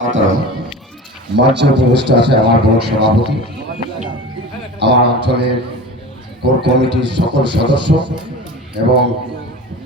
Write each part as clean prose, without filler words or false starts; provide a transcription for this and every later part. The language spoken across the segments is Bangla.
মঞ্চে উপবিষ্ট আছে আমার ব্লক সভাপতি, আমার অঞ্চলের কোর কমিটির সকল সদস্য এবং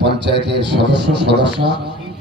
পঞ্চায়েতের সদস্যা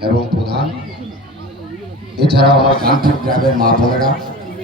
এবং প্রধান, এছাড়াও আমার কানপুর গ্রামের মা বোনেরা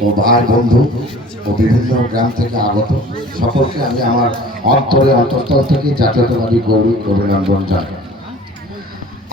ও ভাই বন্ধু ও বিভিন্ন গ্রাম থেকে আগত সকলকে আমি আমার অন্তরস্থল থেকে জাতীয়তাবাদী গৌরব অভিনন্দন জানাই।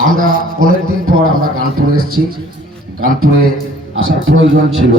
আমরা অনেকদিন পর আমরা কানপুরে এসেছি। কানপুরে আসার প্রয়োজন ছিল।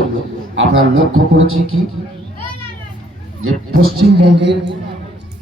আমরা লক্ষ্য করেছি কি যে পশ্চিমবঙ্গের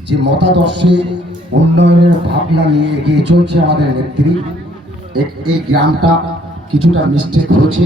যে মতাদর্শে উন্নয়নের ভাবনা নিয়ে এগিয়ে চলছে আমাদের নেত্রী, এই গ্রামটা কিছুটা মিস্টেক হয়েছে,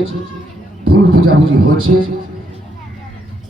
ভুল বুঝাবুঝি হয়েছে।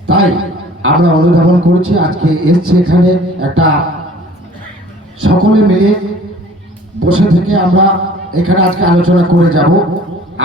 তাই আমরা অনুধাবন করেছি, আজকে এসছে এখানে একটা সকলে মিলে বসে থেকে আমরা এখানে আজকে আলোচনা করে যাব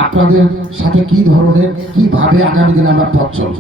আপনাদের সাথে কি ধরনের কিভাবে আগামী দিনে আমরা পথ চলব।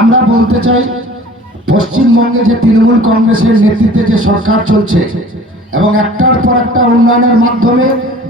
আমরা বলতে চাই, পশ্চিমবঙ্গে যে তৃণমূল কংগ্রেসের নেতৃত্বে যে সরকার চলছে এবং একটার পর একটা উন্নয়নের মাধ্যমে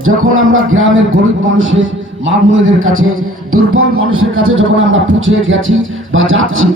যখন আমরা গ্রামের গরিব মানুষের মা বোনেদের কাছে, দুর্বল মানুষের কাছে যখন আমরা পৌঁছে গেছি বা যাচ্ছি,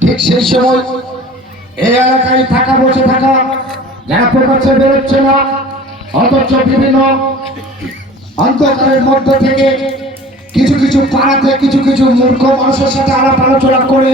ঠিক সেই সময় এই এলাকায় থাকা বসে থাকা যারা প্রকাশ্যে বেরোচ্ছে না, অথচ বিভিন্ন অন্ধকারের মধ্য থেকে কিছু পাড়াতে কিছু মূর্খ মানুষের সাথে আলাপ আলোচনা করে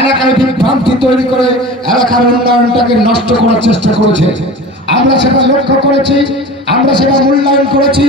এলাকায় বিভ্রান্তি তৈরি করে এলাকার উন্নয়নটাকে নষ্ট করার চেষ্টা করেছে। আমরা সেটা লক্ষ্য করেছি, আমরা সেটা মূল্যায়ন করেছি।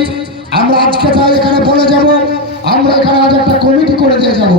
আমরা আজকে তাই এখানে বলে যাব, আমরা এখানে আজ একটা কমিটি করে দিয়ে যাব।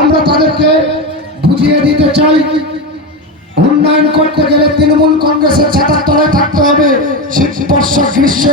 আমরা তাদেরকে বুঝিয়ে দিতে চাই, উন্নয়ন করতে গেলে তৃণমূল কংগ্রেসের ছাতার তলায় থাকতে হবে। শীত বর্ষা গ্রীষ্ম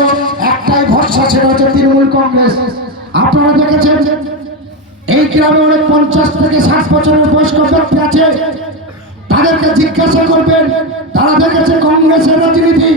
একটাই ভরসা, সেটা হচ্ছে তৃণমূল কংগ্রেস। আপনারা দেখেছেন এই গ্রামে অনেক 50 থেকে 60 বছরের বয়স্ক ব্যক্তি আছে, তাদেরকে জিজ্ঞাসা করবেন, তারা দেখেছে কংগ্রেসের রাজনীতি,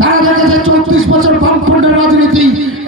তারা দেখেছে 34 বছর বামফ্রন্টের রাজনীতি,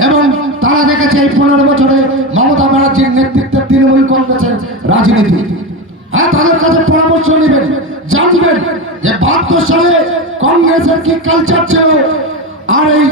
এবং তারা দেখেছে এই 15 বছরে মমতা ব্যানার্জির নেতৃত্বে তৃণমূল কংগ্রেসের রাজনীতি। হ্যাঁ, তাদের কাছে পরামর্শ নেবেন, জানবেন যে 72 সালে কংগ্রেসের কি কালচার ছিল আর এই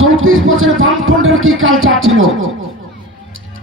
34 বছরে বামফ্রন্টের কি কালচার ছিল,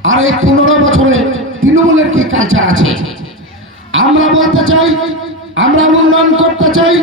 আর এই 15 বছরে তৃণমূলের কি কালচার আছে। আমরা বলতে চাই, আমরা উন্নয়ন করতে চাই।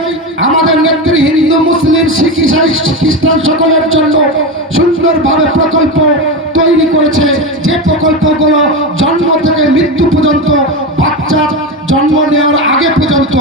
আমাদের নেত্রী হিন্দু মুসলিম শিখ ইসাই খ্রিস্টান সকলের জন্য সুন্দরভাবে প্রকল্প তৈরি করেছে, যে প্রকল্পগুলো জন্ম থেকে মৃত্যু পর্যন্ত, বাচ্চা জন্ম নেওয়ার আগে পর্যন্ত,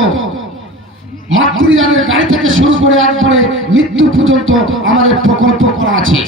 মাতৃযানের গাড়ি থেকে শুরু করে একবারে মৃত্যু পর্যন্ত আমাদের প্রকল্প করা আছে।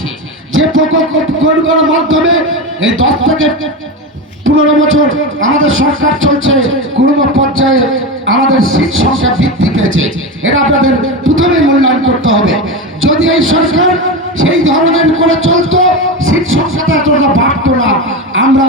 যে প্রকল্পগুলোর মাধ্যমে এই 10 থেকে 15 বছর আমাদের সরকার চলছে, কুড়ুম পর্যায়ে আমাদের সিট সংখ্যা বৃদ্ধি পেয়েছে। এটা আপনাদের প্রথমে মূল্যায়ন করতে হবে। যদি এই সরকার সেই ধরনের করে চলতো, সিট সংখ্যাটা এতটা বাড়তো না। আমরা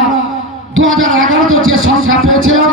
2011 যে সংখ্যা পেয়েছিলাম,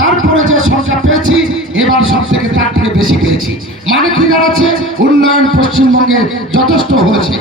তারপরে যে সংখ্যা পেয়েছি, এবার সব থেকে তার থেকে বেশি পেয়েছি। মানে কি দাঁড়াচ্ছে, উন্নয়ন পশ্চিমবঙ্গে যথেষ্ট হয়েছে।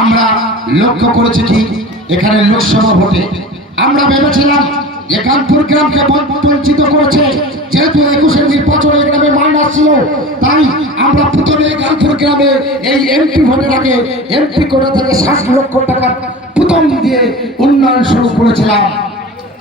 আমরা লক্ষ্য করেছি কি, এখানে লোকসভা ভোটে আমরা ভেবেছিলাম যে কানপুর গ্রামকে বঞ্চিত করেছে, যেহেতু 21-এর নির্বাচনে গ্রামে মাইনাস ছিল, তাই আমরা প্রথমে কানপুর গ্রামে এই এমপি ভোটের আগে এমপি করে থেকে 60 লক্ষ টাকা প্রথম দিয়ে উন্নয়ন শুরু করেছিলাম।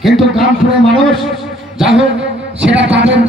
কিন্তু কানপুরের মানুষ, যাই হোক, সেটা তাদের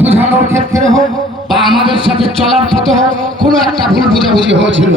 বোঝানোর ক্ষেত্রে হোক বা আমাদের সাথে চলার পথে হোক, কোনো একটা ভুল বুঝাবুঝি হয়েছিল।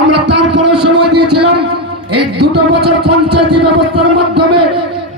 আমরা তারপরে সময় দিয়েছিলাম এই 2 বছর পঞ্চায়েতি ব্যবস্থার মাধ্যমে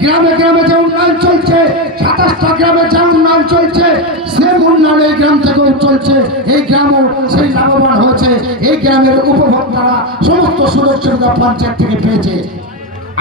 গ্রামে গ্রামে যে উন্নয়ন চলছে, 27টা গ্রামে যে উন্নয়ন চলছে, সে উন্নয়ন এই গ্রাম থেকেও চলছে। এই গ্রামও সেই লাভবান হয়েছে। এই গ্রামের উপভোক্তারা সমস্ত সুযোগ সুবিধা পঞ্চায়েত থেকে পেয়েছে।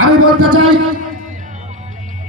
আমি বলতে চাই,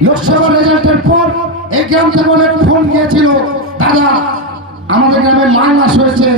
লোকসভা রেজাল্টের পর এই গ্রাম থেকে অনেক ফোন গিয়েছিল, দাদা আমাদের গ্রামে মাইনাস হয়েছে,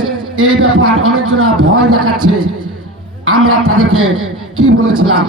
এই ব্যাপার অনেকজনা ভয় দেখাচ্ছে। আমরা তাদেরকে কি বলেছিলাম?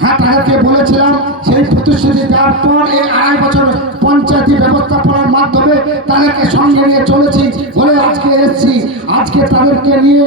হ্যাঁ, তাদেরকে বলেছিলাম সেই প্রতিশ্রুতি দেওয়ার পর এই 2.5 বছর পঞ্চায়েতি ব্যবস্থাপনার মাধ্যমে তাদেরকে সঙ্গে নিয়ে চলেছি বলে আজকে এসেছি। আজকে তাদেরকে নিয়ে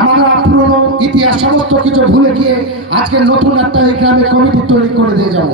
আমরা পুরনো ইতিহাস সমস্ত কিছু ভুলে গিয়ে আজকে নতুন একটা এই গ্রামে কমিটি তৈরি করে দিয়ে যাব।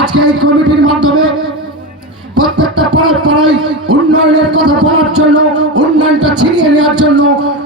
আজকে এই কমিটির মাধ্যমে প্রত্যেকটা পাড়ায় উন্নয়নের কথা বলার জন্য, উন্নয়নটা ছিনিয়ে নেওয়ার জন্য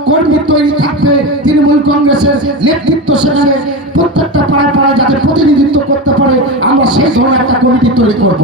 কর্মী তৈরি থাকবে। তৃণমূল কংগ্রেসের নেতৃত্ব সেখানে প্রত্যেকটা পাড়ায় পাড়ায় যাতে প্রতিনিধিত্ব করতে পারে, আমরা সেই ধরনের একটা কমিটি তৈরি করব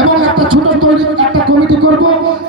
এবং একটা ছোট একটা কমিটি করব,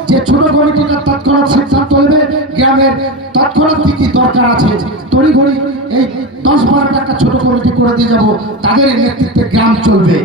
যে ছোট কমিটিটা তৎক্ষণাৎ সিদ্ধান্ত নেবে গ্রামের তৎক্ষণাৎ কি কি দরকার আছে, তড়িঘড়ি এই 10-12টা একটা ছোট কমিটি করে দিয়ে যাব, তাদের নেতৃত্বে গ্রাম চলবে।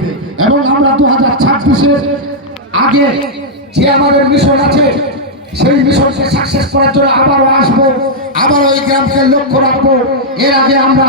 এবং আমরা 2026-এর আগে যে আমাদের মিশন আছে, সেই মিশনকে সাকসেস করার জন্য আবারও আসবো, আবারও এই গ্রামকে লক্ষ্য রাখবো। এর আগে আমরা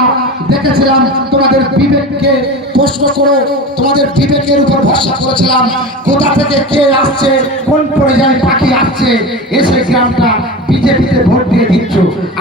দেখেছিলাম তোমাদের বিবেককে প্রশ্ন করো, তোমাদের বিবেকের উপর ভরসা করেছিলাম, কোথা থেকে কে আসছে, কোন পর্যায়ে পাখি আসছে, এসে গ্রামটা বিজেপিতে ভোট দিয়ে দিচ্ছ।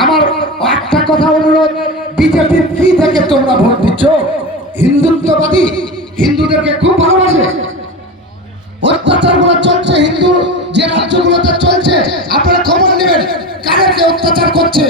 আমার একটা কথা অনুরোধ, বিজেপি কি থেকে তোমরা ভোট দিচ্ছ? হিন্দুত্ববাদী, হিন্দুদেরকে খুব ভালোবাসে, অত্যাচার গুলো চলছে হিন্দু যে রাজ্যগুলোতে চলছে, আপনারা খবর নেবেন কাদেরকে অত্যাচার করছে।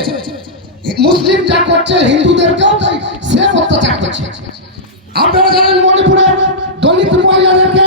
মুসলিম যা করছে হিন্দুদেরকেও তাই সেম অত্যাচার করছে। আপনারা জানেন মণিপুরে দলিত মহিলাদেরকে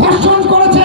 ধর্ষণ করেছে,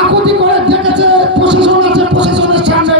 আকুতি করে দেখেছে, প্রশাসন আছে, প্রশাসনের সামনে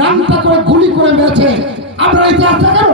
নামটা করে গুলি করে মেরেছে। আপনারা ইতিহাস দেখেন,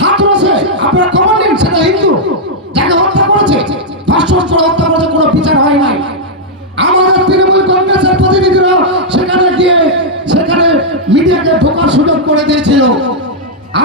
হাত রয়েছে, আপনারা খবর নিন, সেটা হিন্দু যাকে হত্যা করেছে, ধর্ষণ করে হত্যা করেছে, কোনো বিচার হয় নাই। আমাদের তৃণমূল কংগ্রেসের প্রতিনিধিরা সেখানে গিয়ে সেখানে মিডিয়াকে ঢোকার সুযোগ করে দিয়েছিল।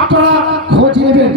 আপনারা খোঁজ নেবেন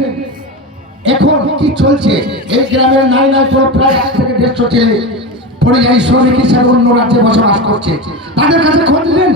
এখন কি চলছে এই গ্রামের। নাই নাই করে প্রায় 1 থেকে 150 ছেলে পরিযায়ী শ্রমিক হিসাবে অন্য রাজ্যে বসবাস করছে, তাদের কাছে খোঁজ নেন।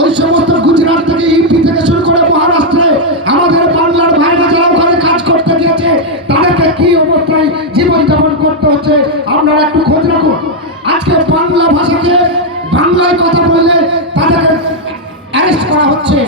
ওই সমস্ত গুজরাট থেকে, ইউপি থেকে শুরু করে মহারাষ্ট্রে আমাদের বাংলার ভাইরা যারা ওখানে কাজ করতে গিয়েছে, তাদেরকে কি অবস্থায় জীবনযাপন করতে হচ্ছে আপনারা একটু খোঁজ রাখুন। আজকে বাংলা ভাষাকে, বাংলায় কথা বললে তাদেরকে অ্যারেস্ট করা হচ্ছে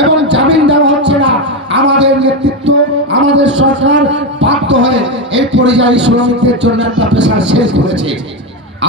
এবং জামিন দেওয়া হচ্ছে না। আমাদের নেতৃত্ব, আমাদের সরকার বাধ্য হয়ে এই পরিযায়ী শ্রমিকদের জন্য একটা পেশার শেষ করেছে।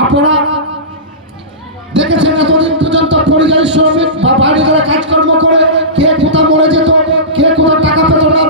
আপনারা দেখেছেন এতদিন পর্যন্ত পরিযায়ী শ্রমিক বা বাইরে যারা কাজকর্ম করে কে কোথা মরে যেত, কে কোথা টাকা পেত না,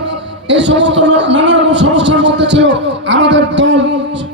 এই সমস্ত নানা রকম সমস্যার মধ্যে ছিল। আমাদের দল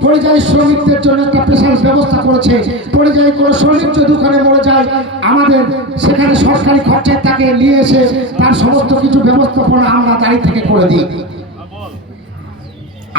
পরিযায়ী শ্রমিকদের জন্য একটা পেশার ব্যবস্থা করেছে। পরিযায়ী করে শ্রমিক যদি ওখানে মরে যায়, আমাদের সেখানে সরকারি খরচায় তাকে নিয়ে এসে তার সমস্ত কিছু ব্যবস্থাপনা আমরা দাঁড়িয়ে থেকে করে দিই।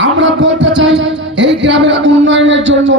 আমরা বলতে চাই এই গ্রামের উন্নয়নের জন্য,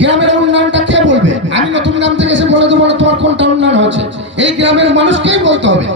গ্রামের উন্নয়নটা কে বলবে? আমি নতুন গ্রাম থেকে এসে বলে দেবো না তোমার কোনটা উন্নয়ন হয়েছে, এই গ্রামের মানুষকেই বলতে হবে।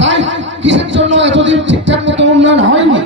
তাই কিসের জন্য এতদিন ঠিকঠাক মতো উন্নয়ন হয়নি?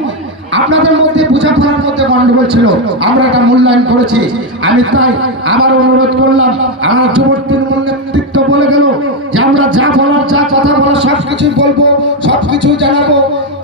আপনাদের মধ্যে বোঝাপড়ার মধ্যে গন্ডগোল ছিল, আমরা এটা মূল্যায়ন করেছি। আমি তাই আবার অনুরোধ করলাম, আমার যুব তৃণমূল নেতৃত্ব বলে গেল যে আমরা যা বলার, যা কথা বলার সবকিছু বলবো, সবকিছু জানাবো।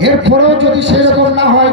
এরপরেও যদি সেরকম না হয়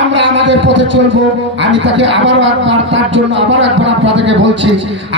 আমরা আমাদের পথে চলবো। আমি তাকে আবারও একবার, তার জন্য আবার একবার আপনাদেরকে বলছি,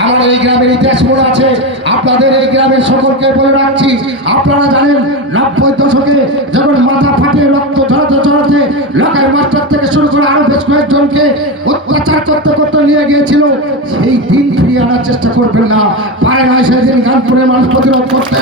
আমার এই গ্রামের ইতিহাস মনে আছে, আপনাদের এই গ্রামের সকলকে বলে রাখছি। আপনারা জানেন 90 দশকে যখন মাথা ফাটিয়ে রক্ত ঝরাতে ঝরাতে লোকের মাস্টার থেকে শুরু করে আরো বেশ কয়েকজনকে অত্যাচার করতে করতে নিয়ে গিয়েছিল, সেই দিন ফিরিয়ে আনার চেষ্টা করবেন না, পারে নয় সেই দিন গানপুরের মানুষ প্রতিরোধ করতে।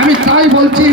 আমি তাই বলছি,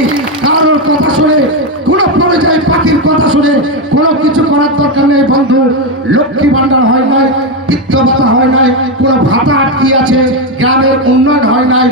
কারোর কথা শুনে, কোনো পরিযায়ী পাখির কথা শুনে কোনো কিছু করার দরকার নেই বন্ধু। লক্ষ্মী ভান্ডার হয় নাই, বৃদ্ধ ভাতা হয় নাই, কোনো ভাতা আটকে আছে, গ্রামের উন্নয়ন হয় নাই,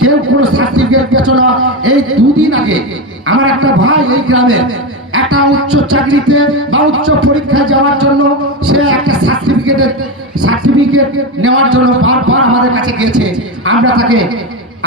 কেউ কোনো সার্টিফিকেট পেছ না। এই 2 দিন আগে আমার একটা ভাই এই গ্রামের একটা উচ্চ চাকরিতে বা উচ্চ পরীক্ষায় যাওয়ার জন্য সে একটা সার্টিফিকেট নেওয়ার জন্য বারবার আমাদের কাছে গিয়েছে। আমরা তাকে,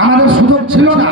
আমাদের সুযোগ ছিল না,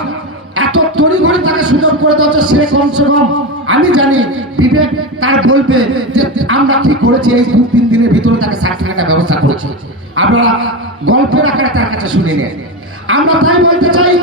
এত তড়িঘড়ি তাকে সুযোগ করে দেওয়া হচ্ছে। সে কমসে কম, আমি জানি বিবেক তার বলবে যে আমরা কি করেছি, এই 2-3 দিনের ভিতরে তাকে সার্টিফিকেটের ব্যবস্থা করেছি। আপনারা গল্পের আকারে তার কাছে শুনে নেন। আমরা তাই বলতে চাই,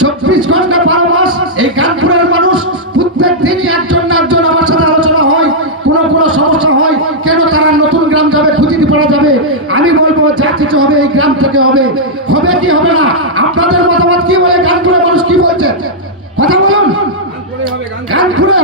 24 ঘন্টা 12 মাস এই গানপুরের মানুষ প্রত্যেক দিনই একজন না একজন আমার সাথে আলোচনা হয়, কোনো সমস্যা হয়, কেন তারা নতুন গ্রাম যাবে, খুঁজিতে পারা যাবে। আমি বলবো যা কিছু হবে এই গ্রাম থেকে হবে। হবে কি হবে না, আপনাদের মতামত কি বলে? গানপুরের মানুষ কি বলছে কথা বলুন। গানপুরে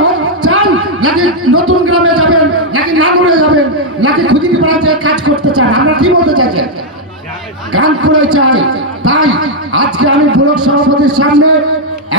চান নাকি নতুন গ্রামে যাবেন, নাকি নাগরে যাবেন, নাকি খুঁজিতে পারা যায় কাজ করতে চান? আমরা কি বলতে চাইছেন? গানপুরে চাই। তাই আজকে আমি ব্লক সভাপতির সামনে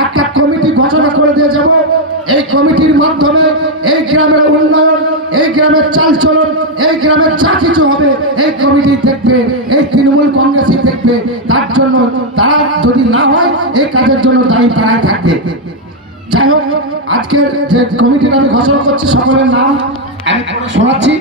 একটা কমিটি ঘোষণা করে দিয়ে যাব। এই কমিটির মাধ্যমে এই গ্রামের উন্নয়ন, এই গ্রামের চালচলন, এই গ্রামের যা কিছু হবে এই কমিটি দেখবে, এই তৃণমূল কংগ্রেসই দেখবে। তার জন্য তারা যদি না হয়, এই কাজের জন্য দায়ী তারাই থাকবে। যাই হোক, আজকের যে কমিটির আমি ঘোষণা করছি সকলের নাম আমি পড়ে শোনাচ্ছি